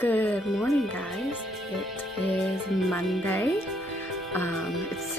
Good morning, guys. It is Monday. It's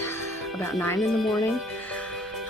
about 9 in the morning.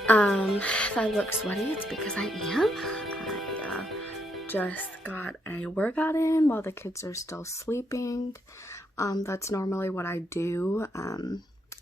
If I look sweaty, it's because I am. I just got a workout in while the kids are still sleeping. That's normally what I do.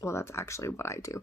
Well, that's actually what I do.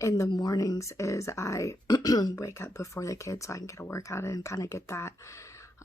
In the mornings is I wake up before the kids so I can get a workout in and kind of get that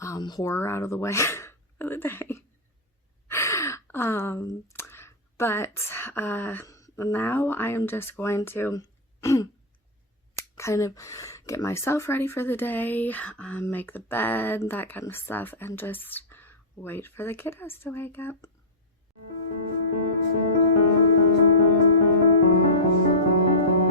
horror out of the way for the day. But now I am just going to kind of get myself ready for the day, make the bed, that kind of stuff, and just wait for the kiddos to wake up.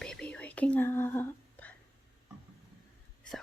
Baby waking up. So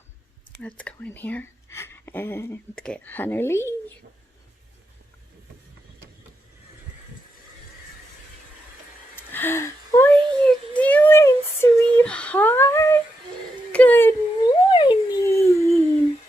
let's go in here and get Hunter Lee. What are you doing, sweetheart? Good morning.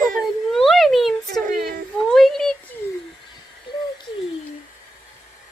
Good morning, sweet boy. Looky.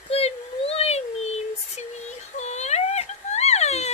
Good morning, sweetheart. Hi.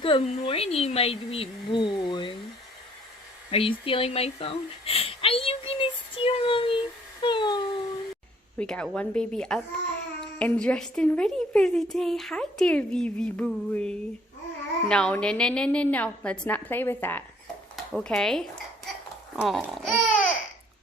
Good morning, my sweet boy. Are you stealing my phone? Are you gonna steal my phone? We got one baby up and dressed and ready for the day. Hi there, baby boy. No. Let's not play with that. Okay? Oh.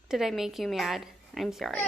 Did I make you mad? I'm sorry.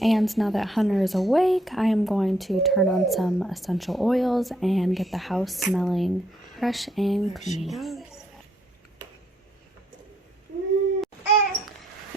And now that Hunter is awake, I am going to turn on some essential oils and get the house smelling fresh and clean.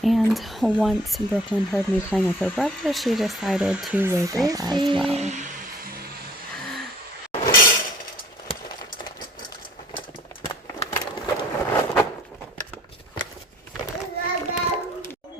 And once Brooklyn heard me playing with her brother, she decided to wake up as well.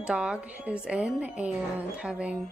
Dog is in and having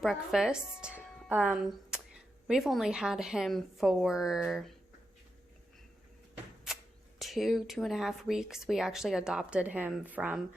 breakfast. We've only had him for 2.5 weeks. We actually adopted him from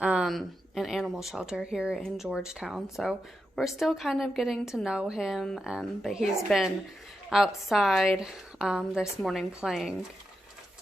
an animal shelter here in Georgetown, so we're still kind of getting to know him, but he's been outside this morning playing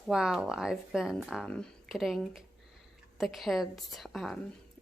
while I've been getting the kids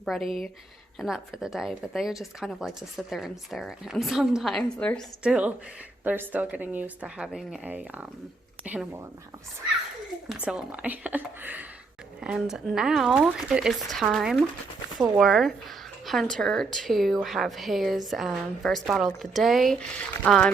ready and up for the day, but they just kind of like to sit there and stare at him sometimes. They're still getting used to having a animal in the house, and so am I. And now it is time for Hunter to have his first bottle of the day.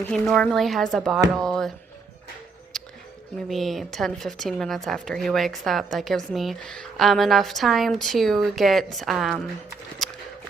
He normally has a bottle maybe 10-15 minutes after he wakes up. That gives me enough time to get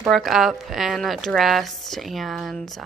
Brooke up and dressed and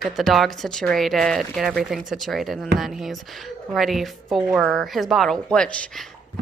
get the dog situated, get everything situated, and then he's ready for his bottle, which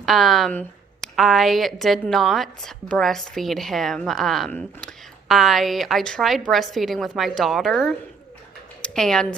I did not breastfeed him. I tried breastfeeding with my daughter, and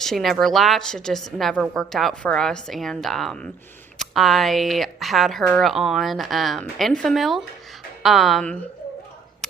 she never latched. It just never worked out for us, and I had her on Enfamil,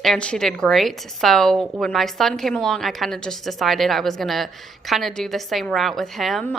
and she did great. So when my son came along, I kind of just decided I was going to kind of do the same route with him.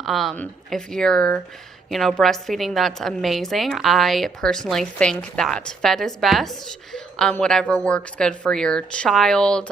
If you're, breastfeeding, that's amazing. I personally think that fed is best. Whatever works good for your child.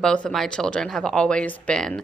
Both of my children have always been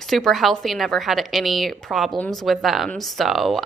super healthy, never had any problems with them. So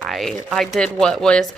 I did what was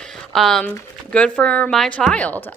good for my child.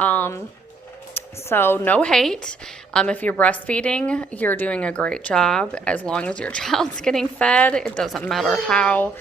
So no hate. If you're breastfeeding, you're doing a great job. As long as your child's getting fed, it doesn't matter how.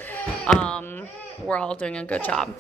We're all doing a good job.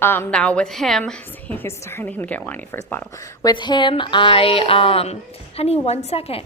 Now with him, he's starting to get whiny for his bottle. With him, honey, 1 second.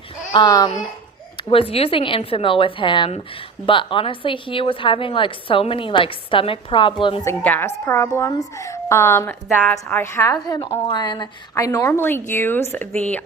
Was using Enfamil with him, but honestly, he was having so many stomach problems and gas problems that I have him on. I normally use the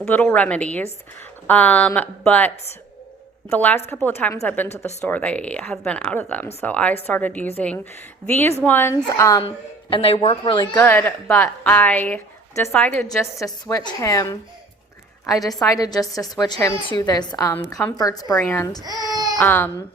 Little Remedies, but the last couple of times I've been to the store, they have been out of them. So I started using these ones, and they work really good, but I decided just to switch him to this Comforts brand, and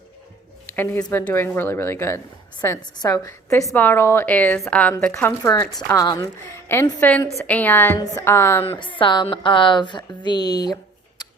he's been doing really, really good since. So this bottle is the Comfort Infant and some of the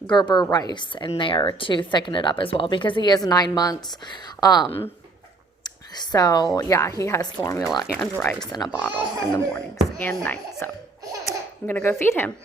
Gerber rice in there to thicken it up as well, because he is 9 months. So yeah, he has formula and rice in a bottle in the mornings and nights. So I'm gonna go feed him.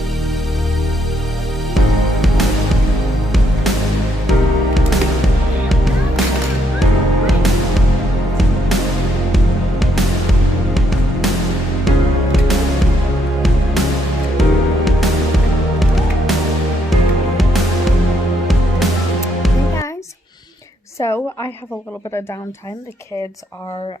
So I have a little bit of downtime. The kids are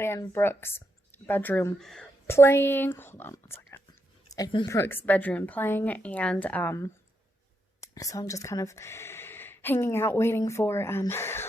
in Brooke's bedroom playing. Hold on 1 second. In Brooke's bedroom playing, and so I'm just kind of hanging out waiting for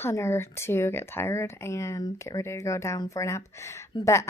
Hunter to get tired and get ready to go down for a nap. But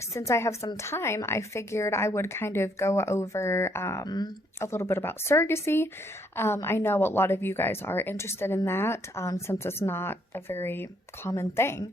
since I have some time, I figured I would kind of go over a little bit about surrogacy. I know a lot of you guys are interested in that, since it's not a very common thing.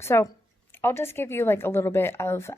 So I'll just give you like a little bit of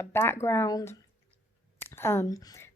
a background.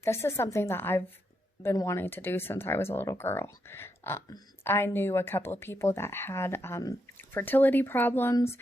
This is something that I've been wanting to do since I was a little girl. I knew a couple of people that had fertility problems,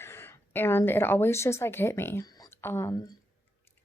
and it always just like hit me.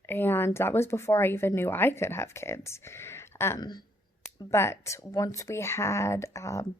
And that was before I even knew I could have kids. But once we had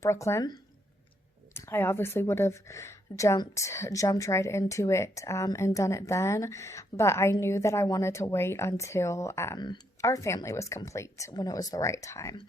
Brooklyn, I obviously would have jumped right into it and done it then. But I knew that I wanted to wait until our family was complete, when it was the right time.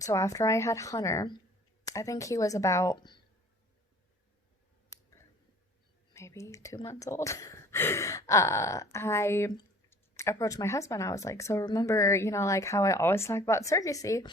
So after I had Hunter, I think he was about maybe 2 months old. I approached my husband. I was like, so remember, like how I always talk about surrogacy?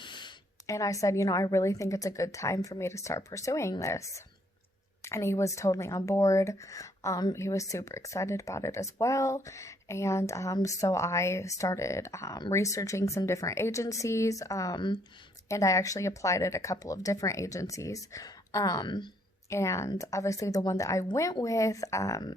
And I said, I really think it's a good time for me to start pursuing this. And he was totally on board. He was super excited about it as well. And so I started researching some different agencies. And I actually applied at a couple of different agencies. And obviously the one that I went with,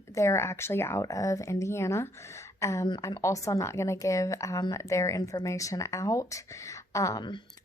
they're actually out of Indiana. I'm also not going to give their information out,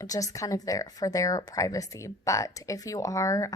just kind of for their privacy. But if you are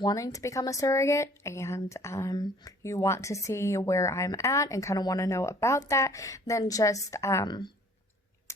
wanting to become a surrogate and you want to see where I'm at and kind of want to know about that, then just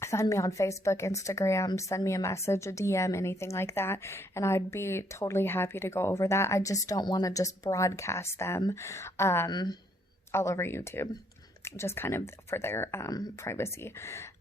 find me on Facebook, Instagram, send me a message, a DM, anything like that, and I'd be totally happy to go over that. I just don't want to just broadcast them all over YouTube, just kind of for their privacy.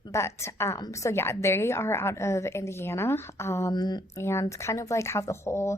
But so yeah, they are out of Indiana, and kind of like how the whole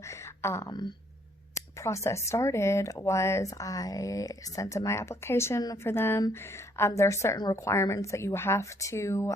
process started was I sent in my application for them. There are certain requirements that you have to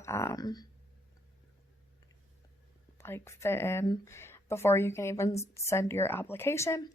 fit in before you can even send your application.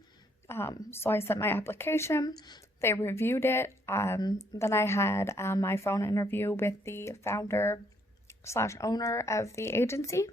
So I sent my application. They reviewed it. Then I had my phone interview with the founder/owner of the agency.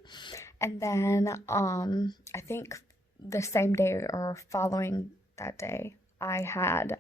And then I think the same day or following that day, I had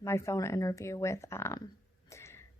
my phone interview with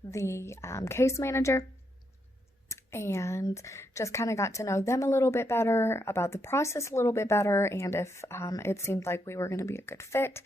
the case manager, and just kind of got to know them a little bit better, about the process a little bit better, and if it seemed like we were going to be a good fit.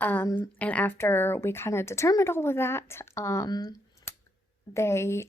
And after we kind of determined all of that, they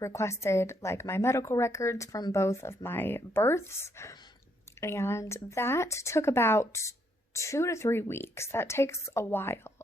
requested like my medical records from both of my births, and that took about 2 to 3 weeks. That takes a while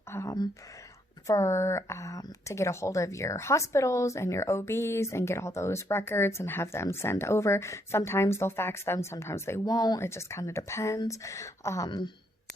to get a hold of your hospitals and your OBs and get all those records and have them send over. Sometimes they'll fax them, sometimes they won't. It just kind of depends.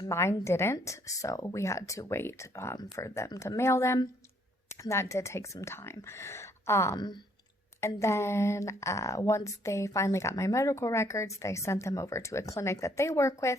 Mine didn't, so we had to wait for them to mail them. And that did take some time. And then once they finally got my medical records, they sent them over to a clinic that they work with,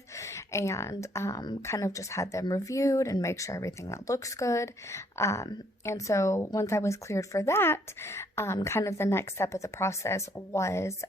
and kind of just had them reviewed and make sure everything that looks good. And so once I was cleared for that, kind of the next step of the process was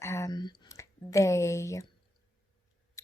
they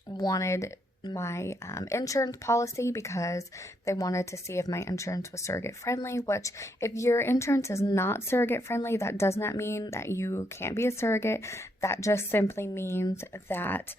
wanted my insurance policy, because they wanted to see if my insurance was surrogate friendly, which if your insurance is not surrogate friendly, that does not mean that you can't be a surrogate. That just simply means that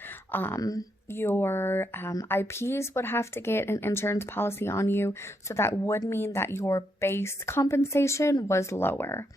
your IPs would have to get an insurance policy on you, so that would mean that your base compensation was lower,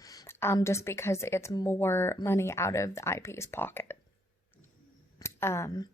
just because it's more money out of the IP's pocket. And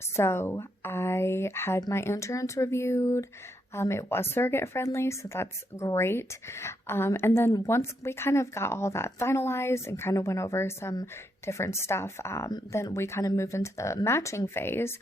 so I had my insurance reviewed. It was surrogate friendly, so that's great. And then once we kind of got all that finalized and kind of went over some different stuff, then we kind of moved into the matching phase.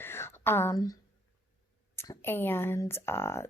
And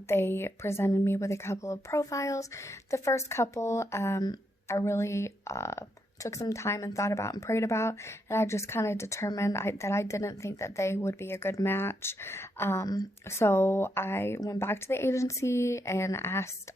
they presented me with a couple of profiles. The first couple, I really took some time and thought about and prayed about, and I just kind of determined that I didn't think that they would be a good match. So I went back to the agency and asked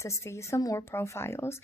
to see some more profiles,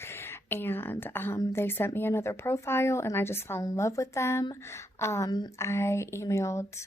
and they sent me another profile, and I just fell in love with them. I emailed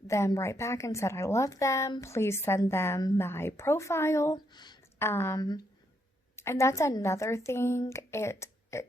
them right back and said I love them, please send them my profile. And that's another thing. It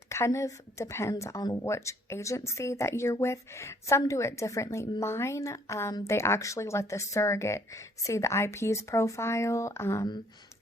kind of depends on which agency that you're with. Some do it differently. Mine, they actually let the surrogate see the IP's profile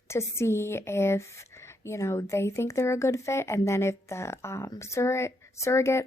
to see if, they think they're a good fit. And then if the surrogate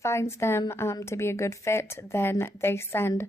finds them to be a good fit, then they send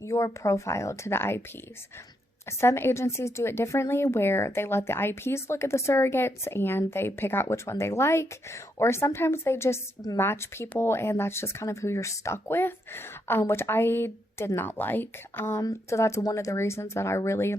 your profile to the IPs. Some agencies do it differently, where they let the IPs look at the surrogates and they pick out which one they like, or sometimes they just match people and that's just kind of who you're stuck with, which I did not like. So that's one of the reasons that I really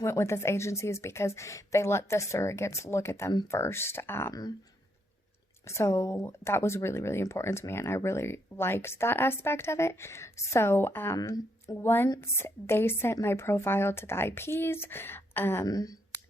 went with this agency, is because they let the surrogates look at them first. So that was really, really important to me, and I really liked that aspect of it. So once they sent my profile to the IPs,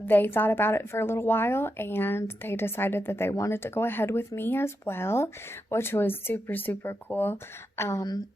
they thought about it for a little while, and they decided that they wanted to go ahead with me as well, which was super, super cool. And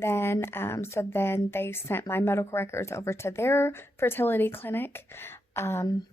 then, so then they sent my medical records over to their fertility clinic, and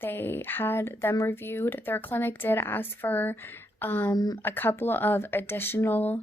they had them reviewed. Their clinic did ask for a couple of additional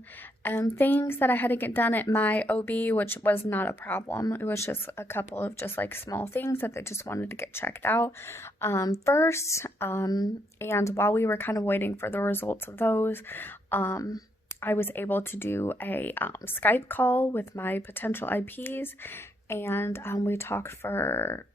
things that I had to get done at my OB, which was not a problem. It was just a couple of just like small things that they just wanted to get checked out first. And while we were kind of waiting for the results of those, I was able to do a Skype call with my potential IPs, and we talked for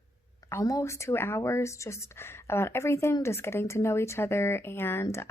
almost 2 hours just about everything, just getting to know each other. And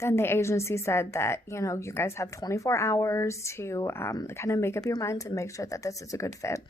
then the agency said that, you know, you guys have 24 hours to kind of make up your minds and make sure that this is a good fit.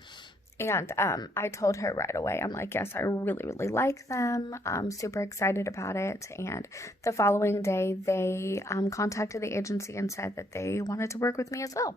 And I told her right away, I'm like, yes, I really, really like them. I'm super excited about it. And the following day, they contacted the agency and said that they wanted to work with me as well.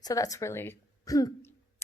So that's really,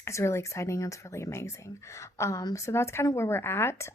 it's really exciting. It's really amazing. So that's kind of where we're at.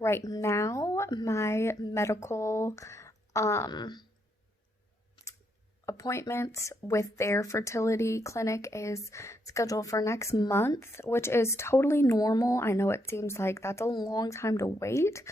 Right now, my medical appointment with their fertility clinic is scheduled for next month, which is totally normal. I know it seems like that's a long time to wait.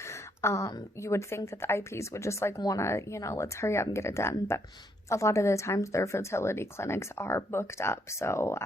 You would think that the IPs would just like want to, you know, let's hurry up and get it done. But a lot of the times their fertility clinics are booked up. So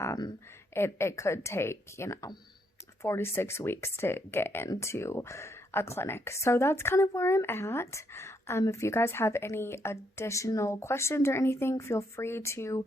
it could take, you know, 4 to 6 weeks to get into a clinic. So that's kind of where I'm at. If you guys have any additional questions or anything, feel free to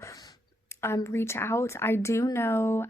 reach out. I do know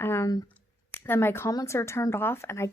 that my comments are turned off, and I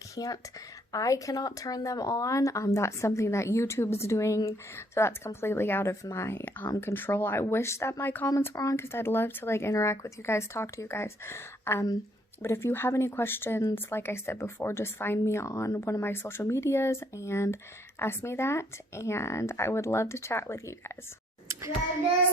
cannot turn them on. That's something that YouTube is doing, so that's completely out of my control. I wish that my comments were on, because I'd love to like interact with you guys, talk to you guys. But if you have any questions, like I said before, just find me on one of my social medias and ask me that, and I would love to chat with you guys.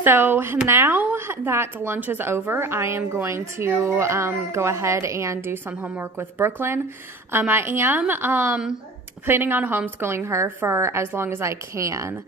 So now that lunch is over, I am going to go ahead and do some homework with Brooklyn. I am planning on homeschooling her for as long as I can.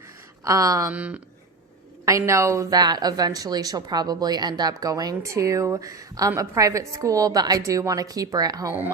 I know that eventually she'll probably end up going to a private school, but I do want to keep her at home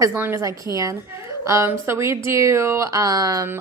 as long as I can. So we do,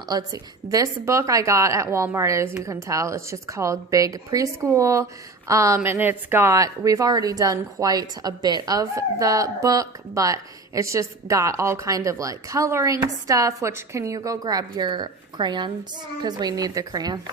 let's see, this book I got at Walmart, as you can tell. It's just called Big Preschool, and it's got, we've already done quite a bit of the book, but it's just got all kind of like coloring stuff, which, can you go grab your crayons, because we need the crayons.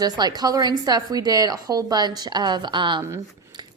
Just like coloring stuff. We did a whole bunch of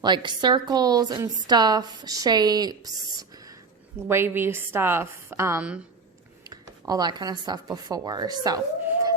like circles and stuff, shapes, wavy stuff, all that kind of stuff before. So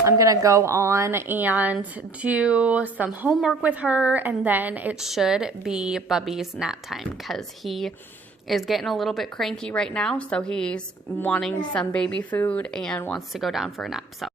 I'm gonna go on and do some homework with her, and then it should be Bubby's nap time, because he is getting a little bit cranky right now, so he's wanting some baby food and wants to go down for a nap. So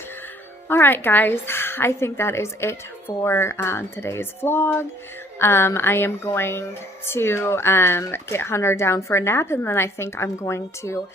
alright guys, I think that is it for today's vlog. I am going to get Hunter down for a nap, and then I think I'm going to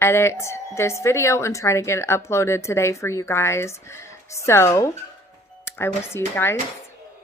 edit this video and try to get it uploaded today for you guys. So I will see you guys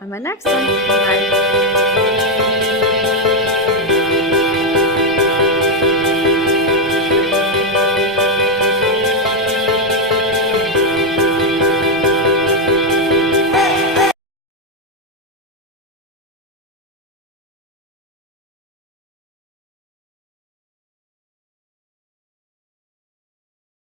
on my next one. Bye.